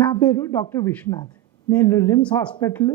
నా పేరు డాక్టర్ విశ్వనాథ్. నేను లిమ్స్ హాస్పిటల్,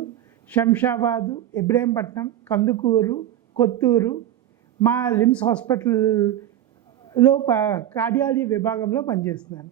శంషాబాదు, ఇబ్రహీంపట్నం, కందుకూరు, కొత్తూరు మా లిమ్స్ హాస్పిటల్లో కార్డియాలజీ విభాగంలో పనిచేస్తున్నాను.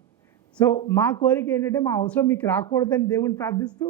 సో మా కోరిక ఏంటంటే మా అవసరం మీకు రాకూడదని దేవుని ప్రార్థిస్తూ,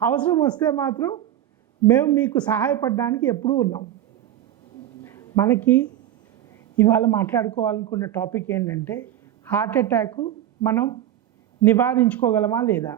అవసరం వస్తే మాత్రం మేము మీకు సహాయపడడానికి ఎప్పుడూ ఉన్నాం. మనకి ఇవాళ మాట్లాడుకోవాలనుకున్న టాపిక్ ఏంటంటే హార్ట్ అటాక్ మనం నివారించుకోగలమా లేదా,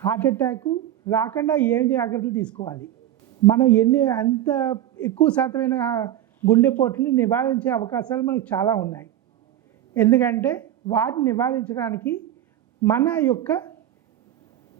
హార్ట్ అటాక్ రాకుండా ఏం జాగ్రత్తలు తీసుకోవాలి, మనం అంత ఎక్కువ శాతమైన గుండెపోటుని నివారించే అవకాశాలు మనకు చాలా ఉన్నాయి. ఎందుకంటే వాటిని నివారించడానికి మన యొక్క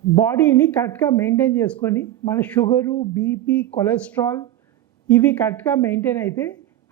బాడీని కరెక్ట్గా మెయింటైన్ చేసుకొని మన షుగరు, బీపీ, కొలెస్ట్రాల్ ఇవి కరెక్ట్గా మెయింటైన్ అయితే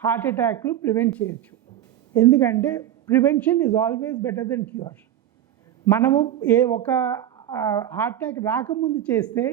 హార్ట్ అటాక్లు ప్రివెంట్ చేయొచ్చు. ఎందుకంటే prevention is always better than cure. మనము ఒక హార్ట్ అటాక్ రాకముందు చేస్తే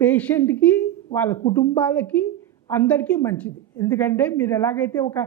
పేషెంట్కి, వాళ్ళ కుటుంబాలకి, అందరికీ మంచిది. ఎందుకంటే మీరు ఎలాగైతే ఒక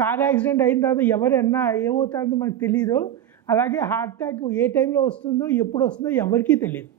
కార్ యాక్సిడెంట్ అయిన తర్వాత ఎవరన్నా ఏమవుతుందో మనకు తెలీదో, అలాగే హార్ట్ అటాక్ ఏ టైంలో వస్తుందో, ఎప్పుడు వస్తుందో ఎవరికీ తెలియదు.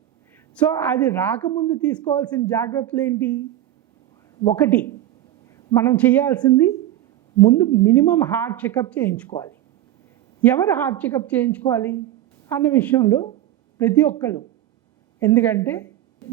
సో అది రాకముందు తీసుకోవాల్సిన జాగ్రత్తలు ఏంటి? ఒకటి, మనం చేయాల్సింది ముందు మినిమం హార్ట్ చెకప్ చేయించుకోవాలి. ఎవరు హార్ట్ చెకప్ చేయించుకోవాలి అన్న విషయంలో ప్రతి ఒక్కళ్ళు, ఎందుకంటే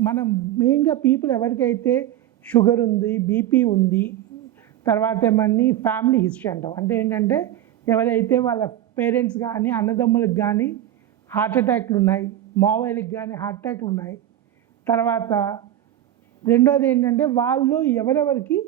మనం మెయిన్గా పీపుల్ ఎవరికైతే షుగర్ ఉంది, బీపీ ఉంది, తర్వాత ఏమన్నీ ఫ్యామిలీ హిస్టరీ అంటాం. అంటే ఏంటంటే ఎవరైతే వాళ్ళ పేరెంట్స్ కానీ అన్నదమ్ములకు కానీ హార్ట్ అటాక్లు ఉన్నాయి, మావయ్యలకు కానీ హార్ట్ అటాక్లు ఉన్నాయి. తర్వాత రెండోది ఏంటంటే వాళ్ళు ఎవరెవరికి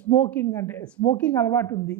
స్మోకింగ్ అలవాటు ఉంది.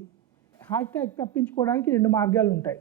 హార్ట్ అటాక్ తప్పించుకోవడానికి రెండు మార్గాలు ఉంటాయి.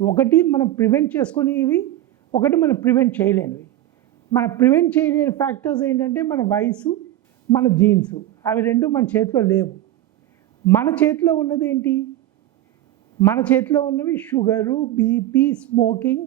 ఒకటి మనం ప్రివెంట్ చేసుకునేవి, ఒకటి మనం ప్రివెంట్ చేయలేనివి. మన ప్రివెంట్ చేయలేని ఫ్యాక్టర్స్ ఏంటంటే మన వయసు, మన జీన్స్. అవి రెండు మన చేతిలో లేవు. మన చేతిలో ఉన్నది ఏంటి? మన చేతిలో ఉన్నవి sugar, BP, smoking,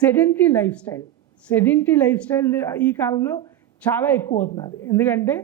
sedentary life style. Sedentary life style ఈ కాలంలో చాలా ఎక్కువ అవుతున్నది. ఎందుకంటే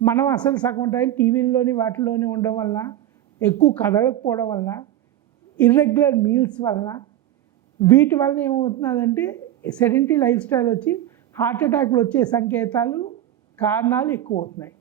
మనం అసలు సగం టైం టీవీల్లోని వాటిలోని ఉండడం వల్ల, ఎక్కువ కదలకపోవడం వల్ల, ఇర్రెగ్యులర్ మీల్స్ వలన, వీటి వలన ఏమవుతున్నదంటే సెడెంటరీ లైఫ్ స్టైల్ వచ్చి హార్ట్ అటాక్లు వచ్చే సంకేతాలు, కారణాలు ఎక్కువ అవుతున్నాయి.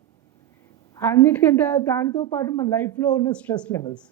అన్నిటికంటే దానితో పాటు మన లైఫ్లో ఉన్న స్ట్రెస్ లెవెల్స్,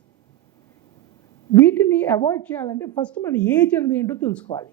వీటిని అవాయిడ్ చేయాలంటే ఫస్ట్ మన ఏజ్ అనేది ఏంటో తెలుసుకోవాలి.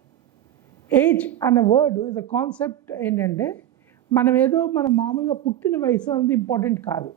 ఏజ్ అన్న వర్డ్ ఇస్ అ కాన్సెప్ట్. ఏంటంటే మనం మామూలుగా పుట్టిన వయసు అనేది ఇంపార్టెంట్ కాదు.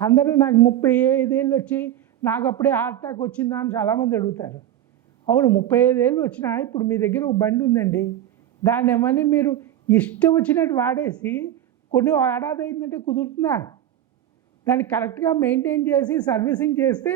అందరూ నాకు 35 ఏళ్ళు వచ్చి నాకు అప్పుడే హార్ట్ అటాక్ వచ్చిందా అని చాలామంది అడుగుతారు. అవును, 35 ఏళ్ళు వచ్చినా ఇప్పుడు మీ దగ్గర ఒక బండి ఉందండి, దాన్ని ఏమని మీరు ఇష్టం వచ్చినట్టు వాడేసి కొన్ని ఏడాది అయిందంటే కుదురుతుందా? దాన్ని కరెక్ట్గా మెయింటైన్ చేసి సర్వీసింగ్ చేస్తే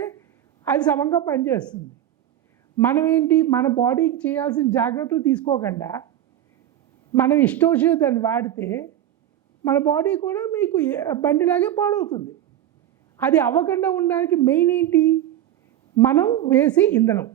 అది సమంగా పనిచేస్తుంది. మనం ఏంటి, మన బాడీకి చేయాల్సిన జాగ్రత్తలు తీసుకోకుండా మనం ఇష్టం వచ్చిన దాన్ని వాడితే మన బాడీ కూడా మీకు బండిలాగే పాడవుతుంది. అది అవ్వకుండా ఉండడానికి మెయిన్ ఏంటి, మనం వేసే ఇంధనం.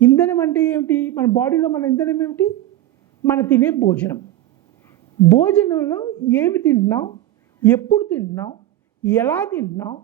ఇంధనం అంటే ఏమిటి? మన బాడీలో మన ఇంధనం ఏమిటి? మన తినే భోజనం. భోజనంలో ఏమి తింటున్నాం, ఎప్పుడు తింటున్నాం, ఎలా తింటున్నాం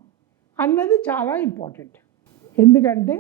అన్నది చాలా ఇంపార్టెంట్. ఎందుకంటే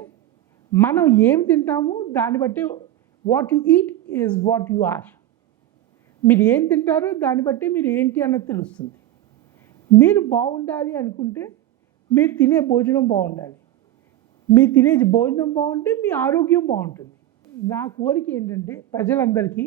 మనం ఏమి తింటామో దాన్ని బట్టి, what you eat is what you are. మీరు ఏం తింటారో దాన్ని బట్టి మీరు ఏంటి అన్నది తెలుస్తుంది. మీరు బాగుండాలి అనుకుంటే మీరు తినే భోజనం బాగుండాలి. మీరు తినే భోజనం బాగుంటే మీ ఆరోగ్యం బాగుంటుంది. నా కోరిక ఏంటంటే ప్రజలందరికీ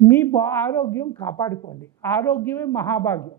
మీ ఆరోగ్యం కాపాడుకోండి. ఆరోగ్యమే మహాభాగ్యం.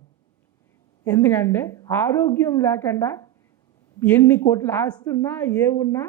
ఎందుకంటే ఆరోగ్యం లేకుండా ఎన్ని కోట్ల ఆస్తున్నా, ఏమున్నా,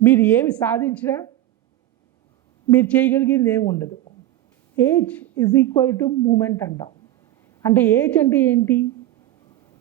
మీరు ఏమి సాధించినా మీరు చేయగలిగింది ఏమి ఉండదు. Age is equal to moment అంటాం. అంటే ఏజ్ అంటే ఏంటి?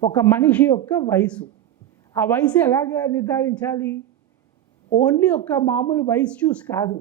ఒక మనిషి యొక్క వయసు. ఆ వయసు ఎలాగ నిర్ధారించాలి? ఓన్లీ ఒక మామూలు వయసు చూసి కాదు,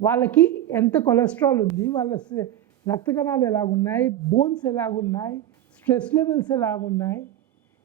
వాళ్ళకి ఎంత కొలెస్ట్రాల్ ఉంది, వాళ్ళ రక్త కణాలు ఎలాగున్నాయి, బోన్స్ ఎలాగున్నాయి, స్ట్రెస్ లెవెల్స్ ఎలాగున్నాయి,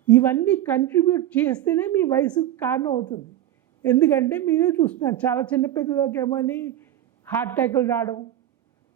ఇవన్నీ కంట్రిబ్యూట్ చేస్తేనే మీ వయసుకు కారణం అవుతుంది. ఎందుకంటే మీరే చూస్తున్నారు, చాలా చిన్నపిల్లలకి ఏమని హార్ట్ అటాక్లు రావడం,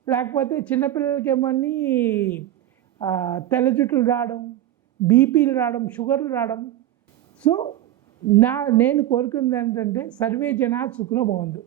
లేకపోతే చిన్నపిల్లలకి ఏమని తెల్ల జుట్టులు రావడం, బీపీలు రావడం, షుగర్లు రావడం. సో నేను కోరుకున్నది ఏంటంటే సర్వే జనా సుఖినో భవంతు.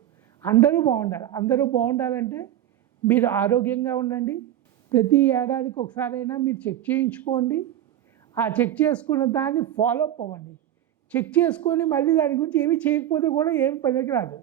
అందరూ బాగుండాలి. అందరూ బాగుండాలంటే మీరు ఆరోగ్యంగా ఉండండి. ప్రతి ఏడాదికి ఒకసారైనా మీరు చెక్ చేయించుకోండి. ఆ చెక్ చేసుకున్న దాన్ని ఫాలో అప్ అవ్వండి. చెక్ చేసుకొని మళ్ళీ దాని గురించి ఏమీ చేయకపోతే కూడా ఏమి పనికి రాదు.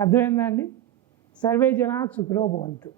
అర్థమైందా అండి? సర్వే జనా సుఖినో భవంతు.